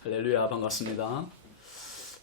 할렐루야, 반갑습니다.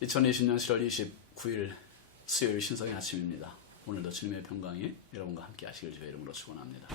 2020년 7월 29일 수요일 신성의 아침입니다. 오늘도 주님의 평강이 여러분과 함께 하시길 주의 이름으로 축원합니다.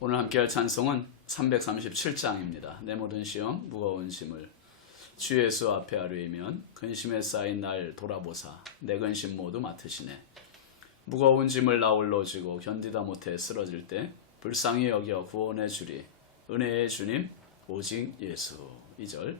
오늘 함께 할 찬송은 337장입니다. 내 모든 시험 무거운 짐을 주 예수 앞에 아뢰이면 근심에 쌓인 날 돌아보사 내 근심 모두 맡으시네. 무거운 짐을 나 홀로 지고 견디다 못해 쓰러질 때 불쌍히 여겨 구원해 주리 은혜의 주님 오직 예수. 2절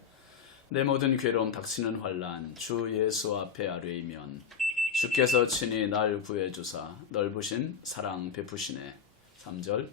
내 모든 괴로움 닥치는 환난 주 예수 앞에 아뢰이면 주께서 친히 날 구해주사 넓으신 사랑 베푸시네. 3절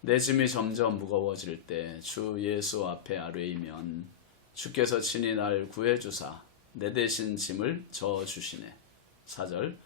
내 짐이 점점 무거워질 때 주 예수 앞에 아뢰이면 주께서 친히 날 구해주사 내 대신 짐을 져주시네. 4절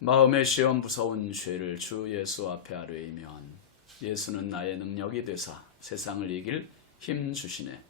마음의 시험 무서운 죄를 주 예수 앞에 아뢰이면 예수는 나의 능력이 되사 세상을 이길 힘 주시네.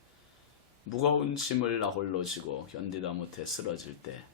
무거운 짐을 나 홀로 지고 견디다 못해 쓰러질 때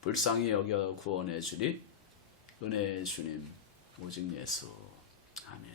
불쌍히 여겨 구원해 주리 은혜의 주님 오직 예수. 아멘.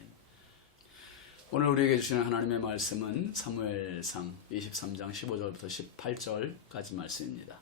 오늘 우리에게 주시는 하나님의 말씀은 사무엘상 23장 15절부터 18절까지 말씀입니다.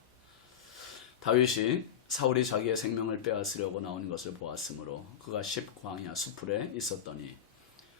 다윗이 사울이 자기의 생명을 빼앗으려고 나오는 것을 보았으므로 그가 십광야 수풀에 있었더니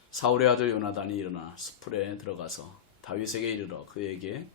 사울의 아들 요나단이 일어나 수풀에 들어가서 다윗에게 이르러 그에게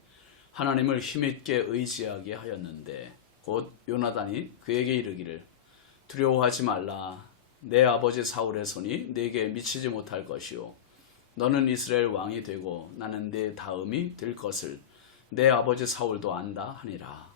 하나님을 힘있게 의지하게 하였는데 곧 요나단이 그에게 이르기를 두려워하지 말라. 내 아버지 사울의 손이 네게 미치지 못할 것이요 너는 이스라엘 왕이 되고 나는 네 다음이 될 것을 내 아버지 사울도 안다 하니라.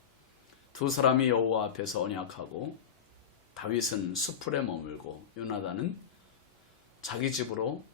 두 사람이 여호와 앞에서 언약하고 다윗은 수풀에 머물고 요나단은 자기 집으로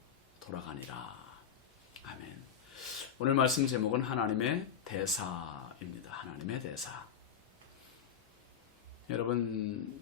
돌아가니라. 아멘. 오늘 말씀 제목은 하나님의 대사입니다. 하나님의 대사. 여러분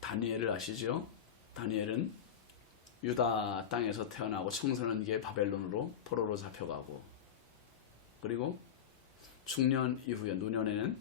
다니엘을 아시죠? 다니엘은 유다 땅에서 태어나고 청소년기에 바벨론으로 포로로 잡혀가고 그리고 중년 이후에 노년에는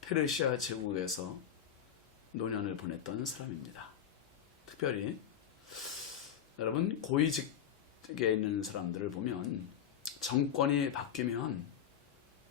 페르시아 제국에서 노년을 보냈던 사람입니다. 특별히 여러분 고위직에 있는 사람들을 보면 정권이 바뀌면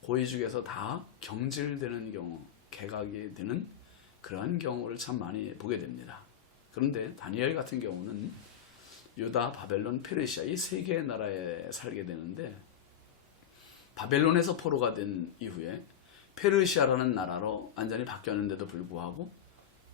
고위직에서 다 경질되는 경우, 개각이 되는 그러한 경우를 참 많이 보게 됩니다. 그런데 다니엘 같은 경우는 유다, 바벨론, 페르시아 이 세 개의 나라에 살게 되는데 바벨론에서 포로가 된 이후에 페르시아라는 나라로 완전히 바뀌었는데도 불구하고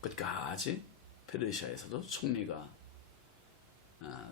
끝까지 페르시아에서도 총리가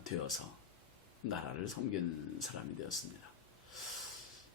되어서 나라를 섬긴 사람이 되었습니다.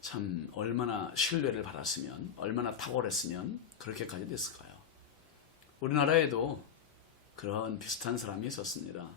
참 얼마나 신뢰를 받았으면 얼마나 탁월했으면 그렇게까지 됐을까요? 우리나라에도 그런 비슷한 사람이 있었습니다.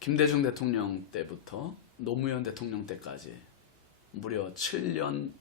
김대중 대통령 때부터 노무현 대통령 때까지 무려 7년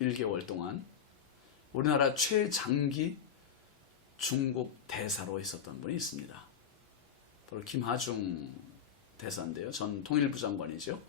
1개월 동안 우리나라 최장기 중국 대사로 있었던 분이 있습니다. 바로 김하중 대사인데요. 전 통일부 장관이죠.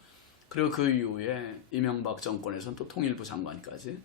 그리고 그 이후에 이명박 정권에서는 또 통일부 장관까지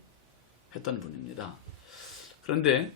했던 분입니다. 그런데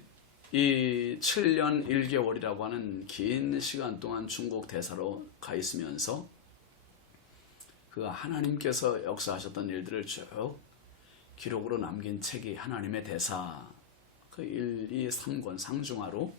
이 7년 1개월이라고 하는 긴 시간 동안 중국 대사로 가 있으면서 그 하나님께서 역사하셨던 일들을 쭉 기록으로 남긴 책이 하나님의 대사 그 1, 2, 3권 상중하로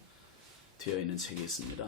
되어 있는 책이 있습니다.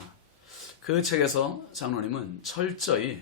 그 책에서 장로님은 철저히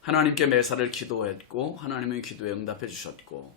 하나님께 매사를 기도했고 하나님의 기도에 응답해 주셨고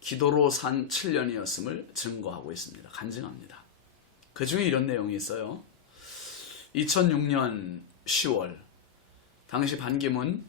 기도로 산 7년이었음을 증거하고 있습니다. 간증합니다. 그 중에 이런 내용이 있어요. 2006년 10월 당시 반기문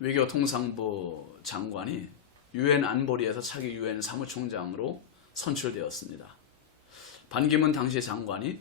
외교통상부 장관이 유엔 안보리에서 차기 유엔 사무총장으로 선출되었습니다. 반기문 당시 장관이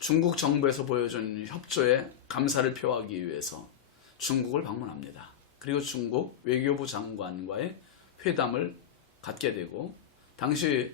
중국 정부에서 보여준 협조에 감사를 표하기 위해서 중국을 방문합니다. 그리고 중국 외교부 장관과의 회담을 갖게 되고 당시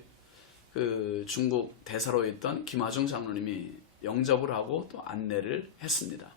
그 중국 대사로 있던 김하중 장로님이 영접을 하고 또 안내를 했습니다.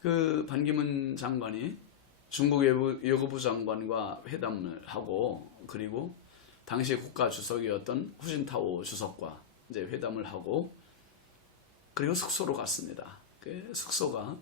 그 반기문 장관이 중국 외교부 장관과 회담을 하고 그리고 당시 국가 주석이었던 후진타오 주석과 이제 회담을 하고 그리고 숙소로 갔습니다. 그 숙소가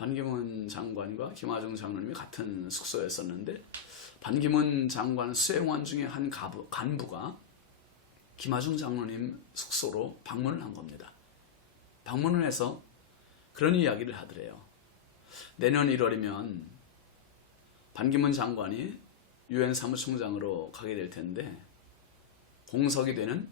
반기문 장관과 김하중 장로님이 같은 숙소였었는데 반기문 장관 수행원 중에 한 간부가 김하중 장로님 숙소로 방문을 한 겁니다. 방문을 해서 그런 이야기를 하더래요. 내년 1월이면 반기문 장관이 유엔 사무총장으로 가게 될 텐데 공석이 되는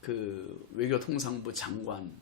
그 외교통상부 장관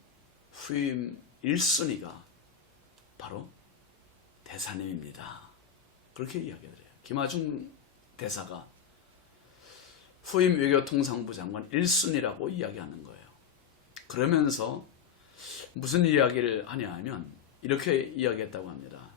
후임 1순위가 바로 대사님입니다. 그렇게 이야기하더래요. 김하중 대사가 후임 외교통상부 장관 1순위라고 이야기하는 거예요. 그러면서 무슨 이야기를 하냐 하면 이렇게 이야기했다고 합니다.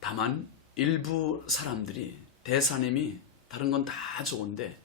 다만 일부 사람들이 대사님이 다른 건 다 좋은데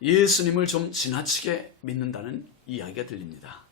예수님을 좀 지나치게 믿는다는 이야기가 들립니다.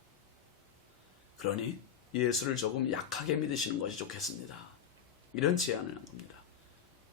그러니 예수를 조금 약하게 믿으시는 것이 좋겠습니다. 이런 제안을 한 겁니다.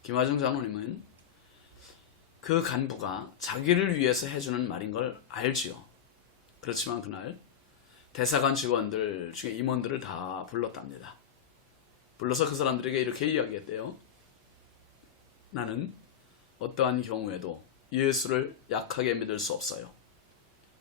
김하중 장로님은 그 간부가 자기를 위해서 해주는 말인 걸 알지요. 그렇지만 그날 대사관 직원들 중에 임원들을 다 불렀답니다. 불러서 그 사람들에게 이렇게 이야기했대요. 나는 어떠한 경우에도 예수를 약하게 믿을 수 없어요.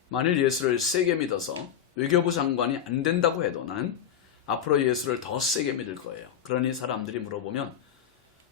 만일 예수를 세게 믿어서 외교부 장관이 안 된다고 해도 나는 앞으로 예수를 더 세게 믿을 거예요. 그러니 사람들이 물어보면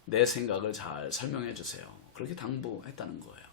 내 생각을 잘 설명해 주세요. 그렇게 당부했다는 거예요.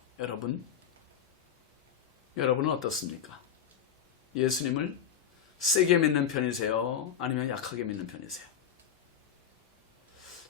여러분은 어떻습니까? 예수님을 세게 믿는 편이세요? 아니면 약하게 믿는 편이세요?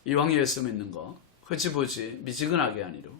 이왕 예수 믿는 거 흐지부지 미지근하게 아니로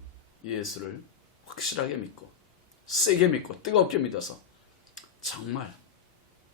예수를 확실하게 믿고 세게 믿고 뜨겁게 믿어서 정말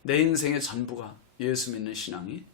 내 인생의 전부가 예수 믿는 신앙이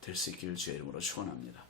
될 수 있기를 주의 이름으로 축원합니다.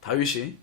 다윗이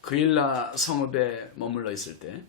그일라 성읍에 머물러 있을 때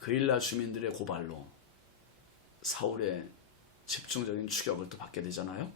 그일라 주민들의 고발로 사울의 집중적인 추격을 또 받게 되잖아요.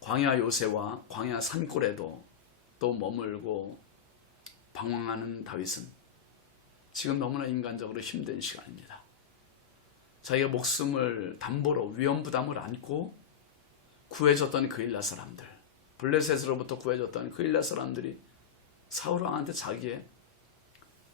광야 요새와 광야 산골에도 또 머물고 방황하는 다윗은 지금 너무나 인간적으로 힘든 시간입니다. 자기가 목숨을 담보로 위험부담을 안고 구해줬던 그일라 사람들, 블레셋으로부터 구해줬던 그일라 사람들이 사울 왕한테 자기의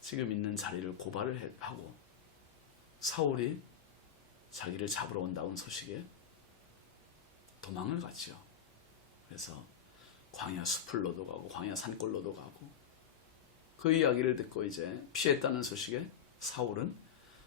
지금 있는 자리를 고발을 하고 사울이 자기를 잡으러 온다는 소식에 도망을 갔죠. 그래서 광야 숲을로도 가고 광야 산골로도 가고 그 이야기를 듣고 이제 피했다는 소식에 사울은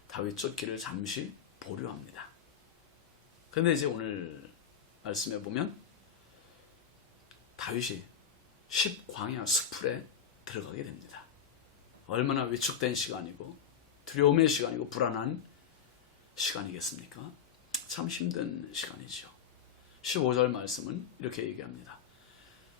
다윗 쫓기를 잠시 보류합니다. 그런데 이제 오늘 말씀해 보면 다윗이 10광야 숲풀에 들어가게 됩니다. 얼마나 위축된 시간이고 두려움의 시간이고 불안한 시간이겠습니까? 참 힘든 시간이죠. 15절 말씀은 이렇게 얘기합니다.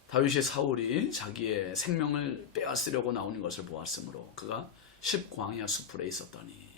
다윗이 사울이 자기의 생명을 빼앗으려고 나오는 것을 보았으므로 그가 10광야 숲풀에 있었더니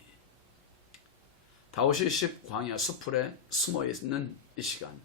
다윗이 10광야 숲풀에 숨어있는 이 시간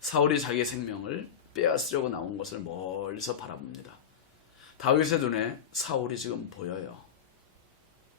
사울이 자기의 생명을 빼앗으려고 나온 것을 멀리서 바라봅니다. 다윗의 눈에 사울이 지금 보여요.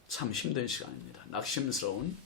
참 힘든 시간입니다. 낙심스러운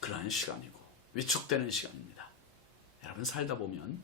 그러한 시간이고 위축되는 시간입니다. 여러분 살다 보면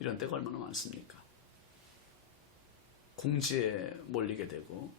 이런 때가 얼마나 많습니까? 공지에 몰리게 되고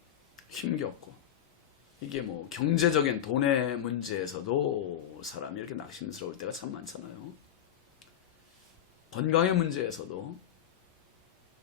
힘겹고 이게 뭐 경제적인 돈의 문제에서도 사람이 이렇게 낙심스러울 때가 참 많잖아요. 건강의 문제에서도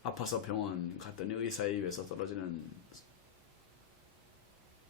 아파서 병원 갔더니 의사의 입에서 떨어지는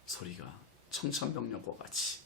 소리가 청천벽력과 같이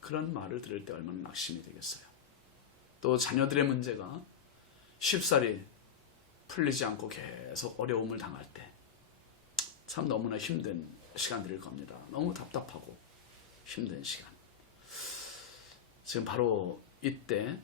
그런 말을 들을 때 얼마나 낙심이 되겠어요. 또 자녀들의 문제가 쉽사리 풀리지 않고 계속 어려움을 당할 때 참 너무나 힘든 시간들일 겁니다. 너무 답답하고 힘든 시간. 지금 바로 이때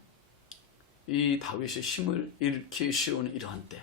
이 다윗이 힘을 잃기 쉬운 이러한 때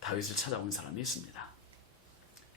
다윗을 찾아온 사람이 있습니다.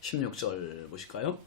16절 보실까요?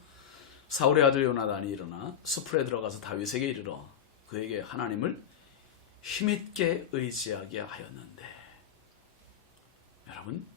사울의 아들 요나단이 일어나 숲풀에 들어가서 다윗에게 이르러 그에게 하나님을 힘있게 의지하게 하였는데 여러분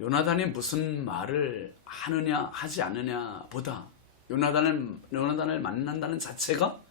요나단이 무슨 말을 하느냐 하지 않느냐 보다 요나단을 만난다는 자체가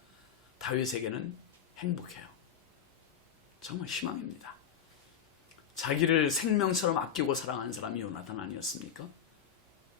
다윗에게는 행복해요. 정말 희망입니다. 자기를 생명처럼 아끼고 사랑하는 사람이 요나단 아니었습니까?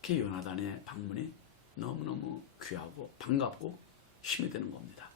그 요나단의 방문이 너무너무 귀하고 반갑고 힘이 되는 겁니다.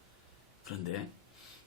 그런데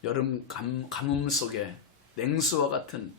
여름 가뭄 속에 냉수와 같은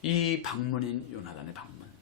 이 방문인 요나단의 방문.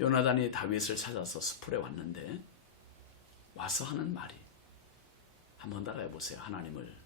요나단이 다윗을 찾아서 수풀에 왔는데 와서 하는 말이, 한번 따라해 보세요. 하나님을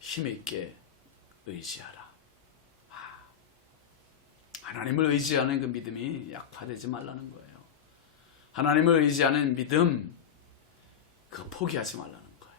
힘있게 의지하라. 하나님을 의지하는 그 믿음이 약화되지 말라는 거예요. 하나님을 의지하는 믿음, 그거 포기하지 말라는 거예요.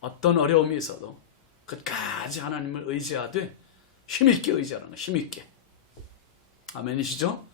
어떤 어려움이 있어도 끝까지 하나님을 의지하되 힘있게 의지하라는 거예요. 힘있게. 아멘이시죠?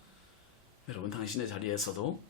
여러분, 당신의 자리에서도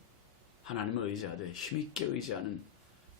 하나님을 의지하되 힘있게 의지하는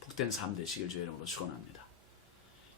복된 삶 되시길 주의 이름으로 축원합니다.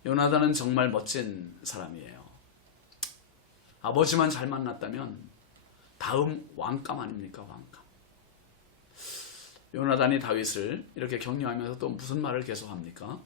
요나단은 정말 멋진 사람이에요. 아버지만 잘 만났다면 다음 왕감 아닙니까? 왕감. 요나단이 다윗을 이렇게 격려하면서 또 무슨 말을 계속합니까?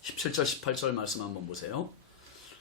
17절 18절 말씀 한번 보세요.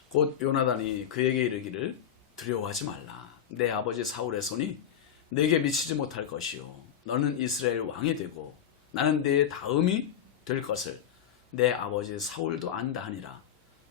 곧 요나단이 그에게 이르기를 두려워하지 말라. 내 아버지 사울의 손이 내게 미치지 못할 것이요 너는 이스라엘 왕이 되고 나는 내 다음이 될 것을 내 아버지 사울도 안다 하니라.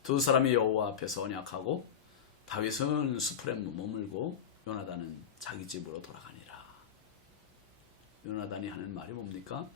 두 사람이 여호와 앞에서 언약하고 다윗은 수풀에 머물고 요나단은 자기 집으로 돌아가니라. 요나단이 하는 말이 뭡니까?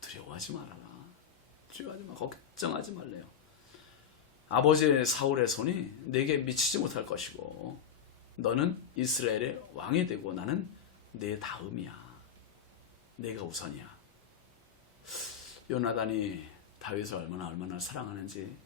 두려워하지 말아라. 두려워하지 마. 걱정하지 말래요. 아버지 사울의 손이 내게 미치지 못할 것이고 너는 이스라엘의 왕이 되고 나는 내 다음이야. 내가 우선이야. 요나단이 다윗을 얼마나 사랑하는지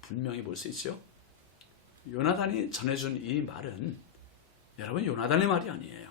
분명히 볼 수 있죠. 요나단이 전해준 이 말은 여러분 요나단의 말이 아니에요.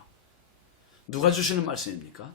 누가 주시는 말씀입니까?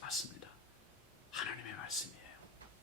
맞습니다. 하나님의 말씀이에요.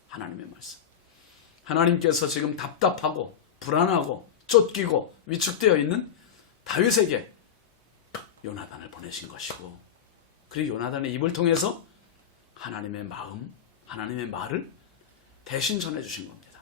하나님의 말씀. 하나님께서 지금 답답하고 불안하고 쫓기고 위축되어 있는 다윗에게 요나단을 보내신 것이고, 그리고 요나단의 입을 통해서 하나님의 마음, 하나님의 말을 대신 전해주신 겁니다.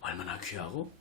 얼마나 귀하고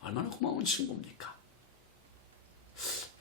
얼마나 고마운 친구입니까?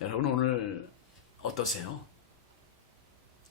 여러분 오늘 어떠세요?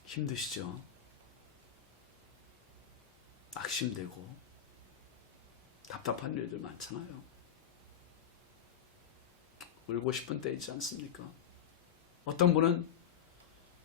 힘드시죠? 낙심되고 답답한 일들 많잖아요. 울고 싶은 때 있지 않습니까? 어떤 분은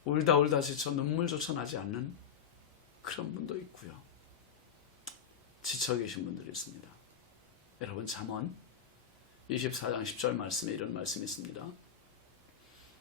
울다 지쳐 눈물조차 나지 않는 그런 분도 있고요. 지쳐 계신 분들이 있습니다. 여러분 잠언 24장 10절 말씀에 이런 말씀이 있습니다.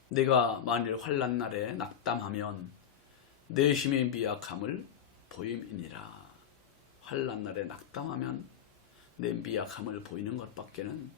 내가 만일 환난 날에 낙담하면 내 힘의 미약함을 보임이니라. 환난 날에 낙담하면 내 미약함을 보이는 것밖에는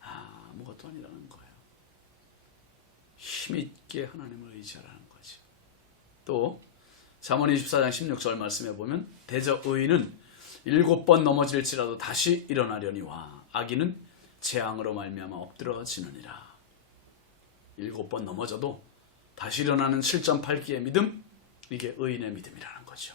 아무것도 아니라는 거예요. 힘있게 하나님을 의지하라는 거죠. 또 잠언 24장 16절 말씀에 보면 대저 의인은 7번 넘어질지라도 다시 일어나려니와 악인은 재앙으로 말미암아 엎드러지느니라. 7번 넘어져도 다시 일어나는 7.8기의 믿음, 이게 의인의 믿음이라는 거죠.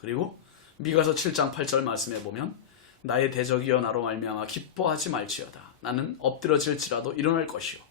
그리고 미가서 7장 8절 말씀에 보면 나의 대적이여 나로 말미암아 기뻐하지 말지어다. 나는 엎드러질지라도 일어날 것이요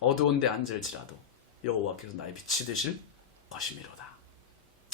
어두운 데 앉을지라도 여호와께서 나의 빛이 되실 것이미로다.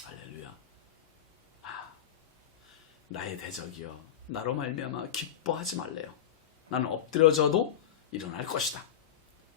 할렐루야. 나의 대적이여 나로 말미암아 기뻐하지 말래요. 나는 엎드려져도 일어날 것이다.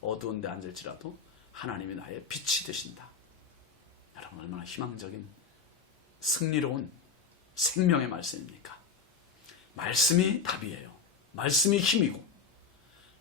어두운 데 앉을지라도 하나님이 나의 빛이 되신다. 여러분 얼마나 희망적인 승리로운 생명의 말씀입니까? 말씀이 답이에요. 말씀이 힘이고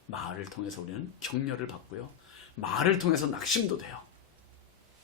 말을 통해서 우리는 격려를 받고요. 말을 통해서 낙심도 돼요.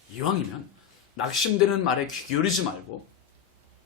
이왕이면 낙심되는 말에 귀 기울이지 말고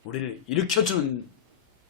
우리를 일으켜주는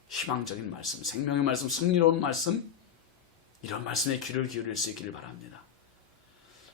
희망적인 말씀, 생명의 말씀, 승리로운 말씀, 이런 말씀에 귀를 기울일 수 있기를 바랍니다.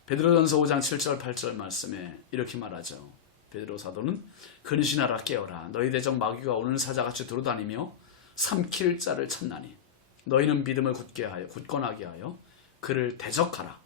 베드로전서 5장 7절 8절 말씀에 이렇게 말하죠. 베드로 사도는 근신하라 깨어라. 너희 대적 마귀가 오는 사자같이 돌아다니며 삼킬 자를 찾나니 너희는 믿음을 굳건하게 하여 그를 대적하라.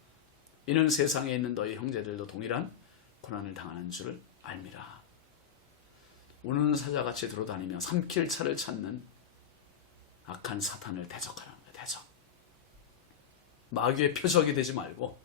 이는 세상에 있는 너희 형제들도 동일한 고난을 당하는 줄을 알미라. 오는 사자같이 돌아다니며 삼킬 자를 찾는 악한 사탄을 대적하라는 거예요. 대적. 마귀의 표적이 되지 말고,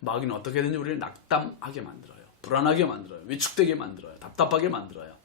마귀는 어떻게든지 우리를 낙담하게 만들어요. 불안하게 만들어요. 위축되게 만들어요. 답답하게 만들어요.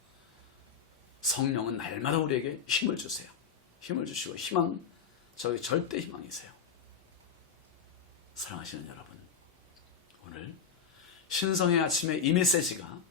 성령은 날마다 우리에게 힘을 주세요. 힘을 주시고 희망, 저희 절대 희망이세요. 사랑하시는 여러분, 오늘 신성의 아침에 이 메시지가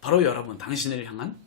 바로 여러분, 당신을 향한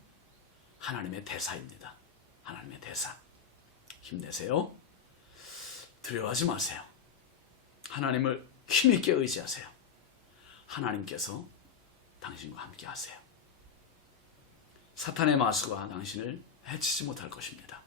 하나님의 대사입니다. 하나님의 대사. 힘내세요. 두려워하지 마세요. 하나님을 힘있게 의지하세요. 하나님께서 당신과 함께 하세요. 사탄의 마수가 당신을 해치지 못할 것입니다.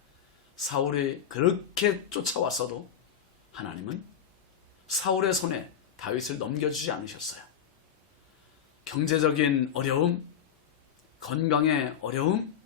사울이 그렇게 쫓아왔어도 하나님은 사울의 손에 다윗을 넘겨주지 않으셨어요. 경제적인 어려움, 건강의 어려움,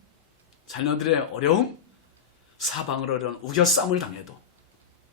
자녀들의 어려움, 사방으로 이런 우겨쌈을 당해도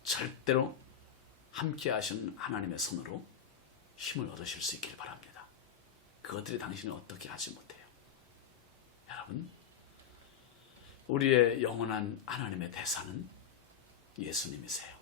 절대로 함께 하신 하나님의 손으로 힘을 얻으실 수 있길 바랍니다. 그것들이 당신을 어떻게 하지 못해요. 여러분, 우리의 영원한 하나님의 대사는 예수님이세요.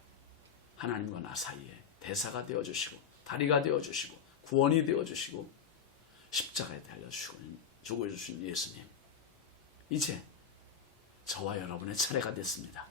하나님과 나 사이에 대사가 되어주시고, 다리가 되어주시고, 구원이 되어주시고, 십자가에 달려주시고 죽어주신 예수님. 이제 저와 여러분의 차례가 됐습니다.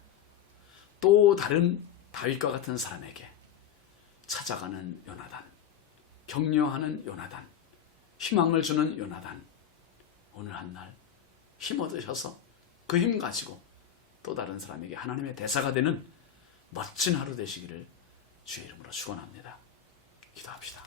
또 다른 다윗과 같은 사람에게 찾아가는 요나단, 격려하는 요나단, 희망을 주는 요나단, 오늘 한 날 힘 얻으셔서 그 힘 가지고 또 다른 사람에게 하나님의 대사가 되는 멋진 하루 되시기를 주의 이름으로 축원합니다. 기도합시다.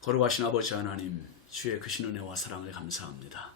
거룩하신 아버지 하나님, 주의 크신 은혜와 사랑을 감사합니다.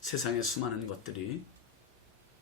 세상의 수많은 것들이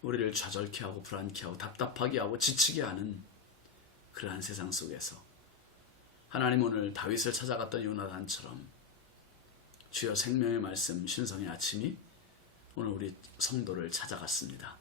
우리를 좌절케 하고 불안케 하고 답답하게 하고 지치게 하는 그러한 세상 속에서 하나님, 오늘 다윗을 찾아갔던 요나단처럼 주여 생명의 말씀 신성의 아침이 오늘 우리 성도를 찾아갔습니다.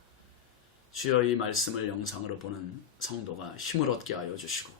주여, 이 말씀을 영상으로 보는 성도가 힘을 얻게 하여 주시고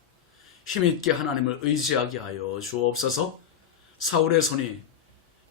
힘있게 하나님을 의지하게 하여 주옵소서. 사울의 손이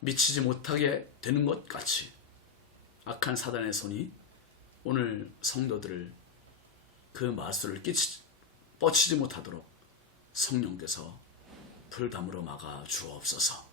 미치지 못하게 되는 것 같이 악한 사단의 손이 오늘 성도들을 그 마술을 뻗치지 못하도록 성령께서 불담으로 막아 주옵소서.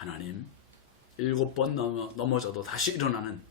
하나님, 7번 넘어져도 다시 일어나는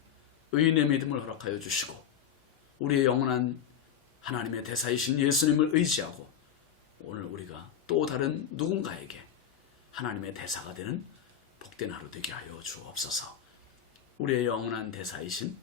의인의 믿음을 허락하여 주시고 우리의 영원한 하나님의 대사이신 예수님을 의지하고 오늘 우리가 또 다른 누군가에게 하나님의 대사가 되는 복된 하루 되게 하여 주옵소서. 우리의 영원한 대사이신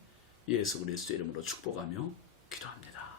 예수 그리스도의 이름으로 축복하며 기도합니다.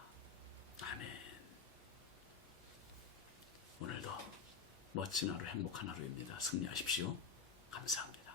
아멘. 오늘도 멋진 하루, 행복한 하루입니다. 승리하십시오. 감사합니다.